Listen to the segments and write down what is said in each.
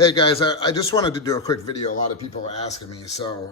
Hey guys, I just wanted to do a quick video. A lot of people are asking me. So,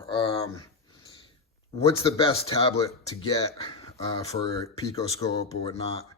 what's the best tablet to get for Picoscope or whatnot?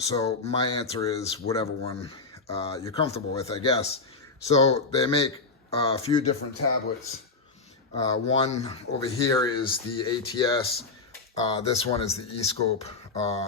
So my answer is whatever one you're comfortable with, I guess. So they make a few different tablets. One over here is the ATS. This one is the eScope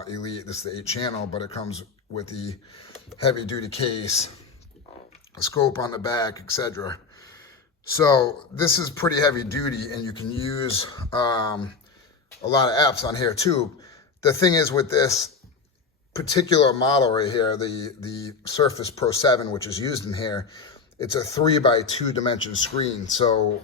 Elite. This is the 8-channel, but it comes with the heavy-duty case, a scope on the back, etc. So this is pretty heavy duty, and you can use a lot of apps on here too. The thing is with this particular model right here, the Surface Pro 7, which is used in here, it's a 3x2 dimension screen. So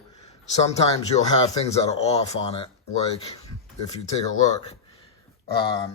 sometimes you'll have things that are off on it. Like if you take a look,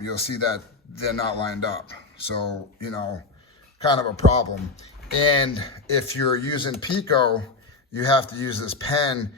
you'll see that they're not lined up. So, you know, kind of a problem. And if you're using Pico, you have to use this pen.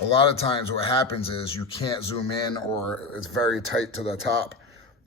A lot of times what happens is you can't zoom in, or it's very tight to the top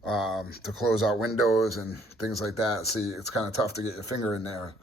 to close out windows and things like that. See, it's kind of tough to get your finger in there.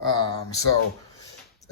And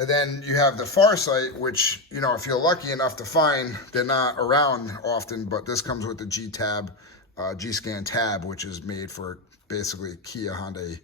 then you have the Farsight, which, you know, if you're lucky enough to find, they're not around often, but this comes with the G-Scan tab, which is made for basically Kia, Hyundai,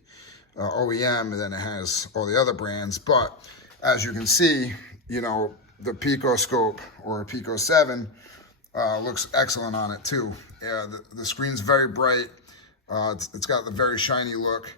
OEM, and then it has all the other brands. But as you can see, you know, the Picoscope or Pico 7 looks excellent on it too. The screen's very bright. It's got the very shiny look.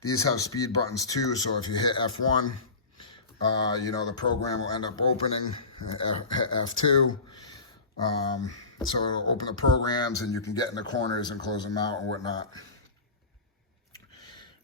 These have speed buttons too, so if you hit F1, you know, the program will end up opening. F2, so it'll open the programs, and you can get in the corners and close them out and whatnot.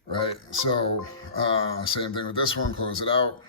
Right, so same thing with this one, close it out.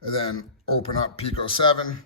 And then open up Pico 7,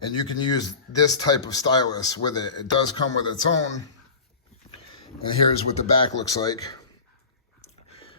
and you can use this type of stylus with it. It does come with its own, and here's what the back looks like.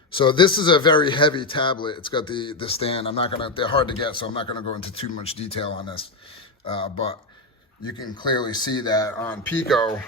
So this is a very heavy tablet. It's got the stand. They're hard to get, so I'm not gonna go into too much detail on this. But you can clearly see that on Pico,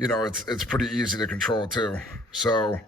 you know, it's pretty easy to control too. So,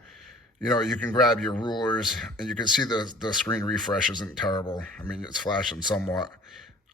you know, you can grab your rulers, and you can see the screen refresh isn't terrible. I mean, it's flashing somewhat.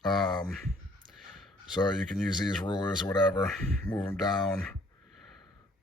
So you can use these rulers or whatever, move them down.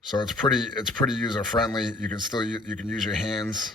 So it's pretty user friendly. You can use your hands,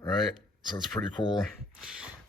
right? So it's pretty cool.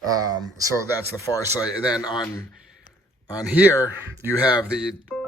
So that's the Farsight. And then on here you have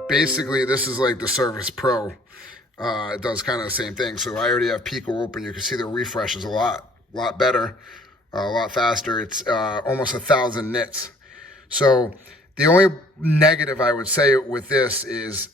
basically this is like the Surface Pro. It does kind of the same thing. So I already have Pico open. You can see the refresh is a lot better, a lot faster. It's almost 1,000 nits. So the only negative I would say with this is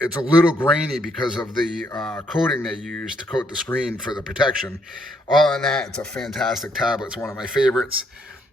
it's a little grainy because of the coating they use to coat the screen for the protection. Other than that, it's a fantastic tablet. It's one of my favorites.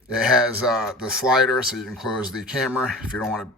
It has the slider, so you can close the camera if you don't want to,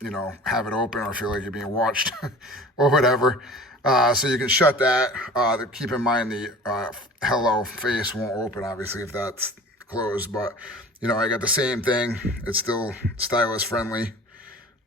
you know, have it open or feel like you're being watched or whatever. So you can shut that. Keep in mind the hello face won't open, obviously, if that's closed. But, you know, I got the same thing. It's still stylus friendly.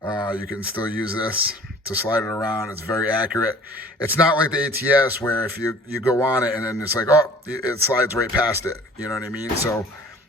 You can still use this to slide it around. It's very accurate. It's not like the ATS where if you go on it and then it's like, oh, it slides right past it. You know what I mean? So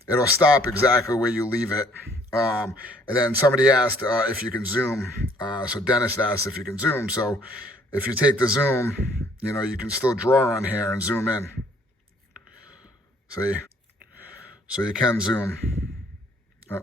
it'll stop exactly where you leave it. And then somebody asked if you can zoom. So Dennis asked if you can zoom. So if you take the zoom, you know, you can still draw on here and zoom in. See? So you can zoom. Oh,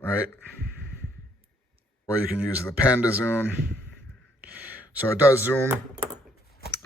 right? Or you can use the pen to zoom. So it does zoom.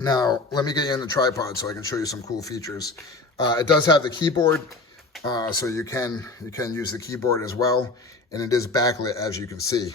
Now, let me get you in the tripod so I can show you some cool features. It does have the keyboard, so you can use the keyboard as well, and it is backlit, as you can see.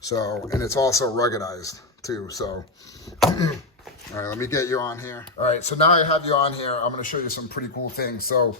So, and it's also ruggedized too. So, all right, let me get you on here. All right, so now I have you on here. I'm going to show you some pretty cool things. So,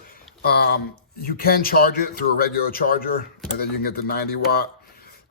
you can charge it through a regular charger, and then you can get the 90 watt.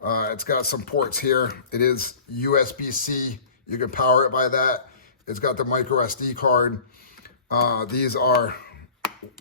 It's got some ports here. It is USB-C. You can power it by that. It's got the micro SD card. These are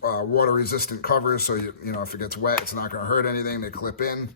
water resistant covers, so you know, if it gets wet, it's not going to hurt anything. They clip in,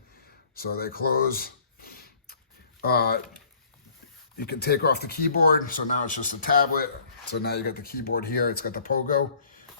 so they close. You can take off the keyboard, so now it's just a tablet. So now you got the keyboard here, it's got the pogo.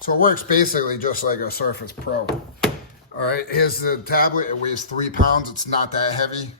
So it works basically just like a Surface Pro. All right, here's the tablet. It weighs 3 pounds. It's not that heavy,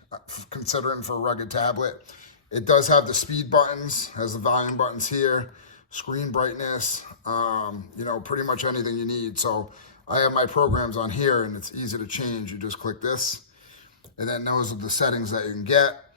considering for a rugged tablet. It does have the speed buttons, has the volume buttons here, screen brightness, you know, pretty much anything you need. So I have my programs on here, and it's easy to change. You just click this, and then those are the settings that you can get.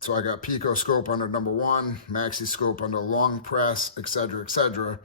So I got Picoscope under #1, Maxiscope under long press, etc., etc.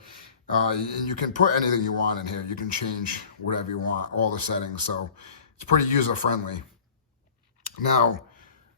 And you can put anything you want in here. You can change whatever you want, all the settings. So it's pretty user-friendly. Now,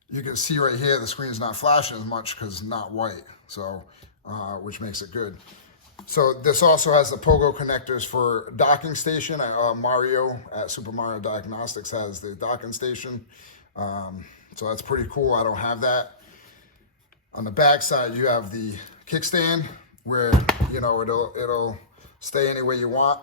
you can see right here, the screen's not flashing as much because it's not white. So, which makes it good. So this also has the pogo connectors for docking station. Mario at Super Mario Diagnostics has the docking station. So that's pretty cool. I don't have that. On the back side, you have the kickstand where, you know, it'll stay any way you want.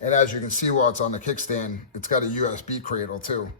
And as you can see while it's on the kickstand, it's got a USB cradle too.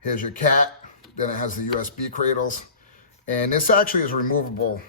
Here's your cat. Then it has the USB cradles. And this actually is removable.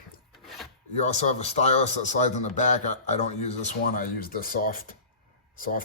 You also have a stylus that slides in the back. I don't use this one. I use the soft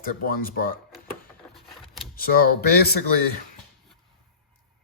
tip ones. But so basically,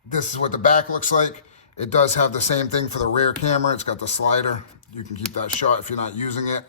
this is what the back looks like. It does have the same thing for the rear camera. It's got the slider. You can keep that shut if you're not using it.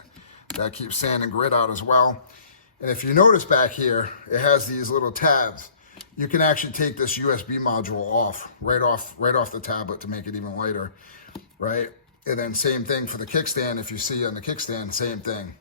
That keeps sand and grit out as well. And if you notice back here, it has these little tabs. You can actually take this USB module off, right off the tablet to make it even lighter, right? And then same thing for the kickstand. If you see on the kickstand, same thing.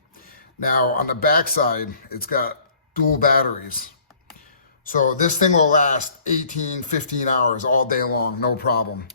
Now on the back side, it's got dual batteries. So this thing will last 18, 15 hours all day long, no problem.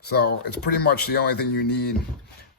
So it's pretty much the only thing you need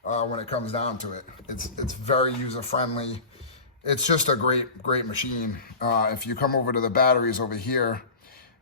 when it comes down to it. It's very user-friendly. It's just a great machine. If you come over to the batteries over here,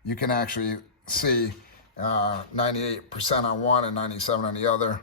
you can actually see 98% on one and 97 on the other.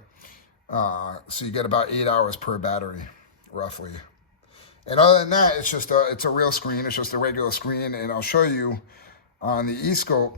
So you get about 8 hours per battery, roughly. And other than that, it's a real screen. It's just a regular screen. And I'll show you on the eScope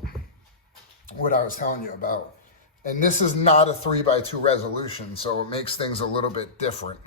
what I was telling you about. And this is not a 3:2 resolution, so it makes things a little bit different.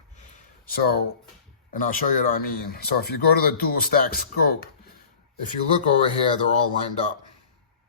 So, and I'll show you what I mean. So if you go to the dual stack scope, if you look over here, they're all lined up.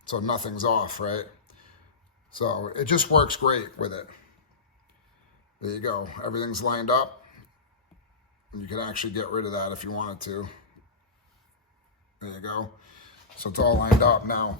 So nothing's off, right? So it just works great with it. There you go. Everything's lined up. And you can actually get rid of that if you wanted to. There you go. So it's all lined up. Now,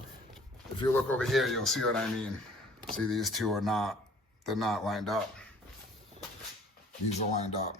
if you look over here, you'll see what I mean. See, these two are they're not lined up. These are lined up.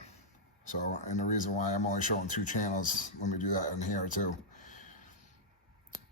So, and the reason why I'm only showing 2 channels, let me do that in here too.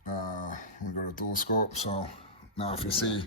Let me go to dual scope. So now if you see,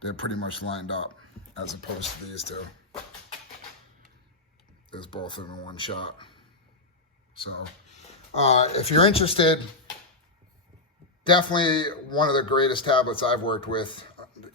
they're pretty much lined up as opposed to these two. There's both of them in one shot. So if you're interested, definitely one of the greatest tablets I've worked with.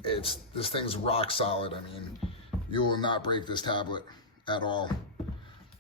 This thing's rock solid. I mean, you will not break this tablet at all.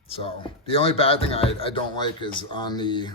So the only bad thing I don't like is on the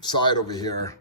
side over here,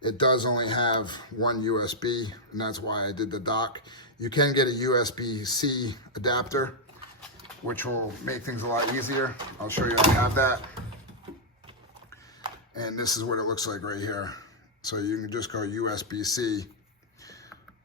it does only have one USB, and that's why I did the dock. You can get a USB-C adapter, which will make things a lot easier. I'll show you how to have that. And this is what it looks like right here. So you can just go USB-C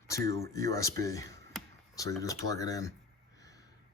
to USB. So you just plug it in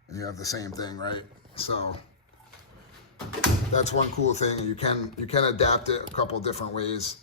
and you have the same thing, right? So that's one cool thing. You can adapt it a couple different ways.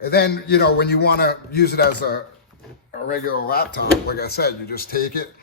And then, you know, when you want to use it as a regular laptop, like I said, you just take it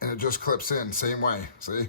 and it just clips in, same way, see?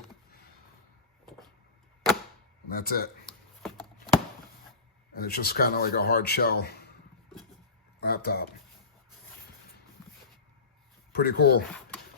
And that's it. And it's just kind of like a hard shell laptop. Pretty cool.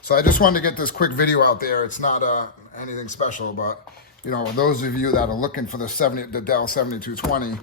So I just wanted to get this quick video out there. It's not anything special, but you know, those of you that are looking for the Dell 7220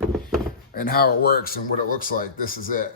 and how it works and what it looks like, this is it.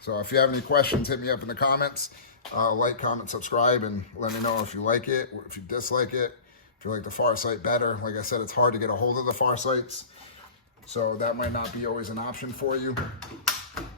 So if you have any questions, hit me up in the comments. Like, comment, subscribe, and let me know if you like it, or if you dislike it, if you like the Farsight better. Like I said, it's hard to get a hold of the Farsights, so that might not be always an option for you.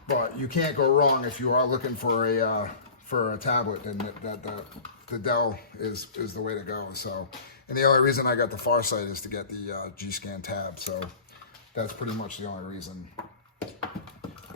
But you can't go wrong if you are looking for a for a tablet, then the Dell is the way to go. So, and the only reason I got the Farsight is to get the G-Scan tab. So that's pretty much the only reason.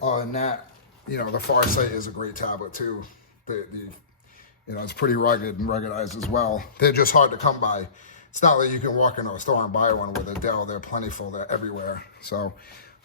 Other than that, you know, the Farsight is a great tablet too. You know, it's pretty rugged and ruggedized as well. They're just hard to come by. It's not like you can walk into a store and buy one with a Dell. They're plentiful. They're everywhere. So,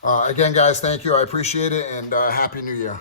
again, guys, thank you. I appreciate it, and Happy New Year.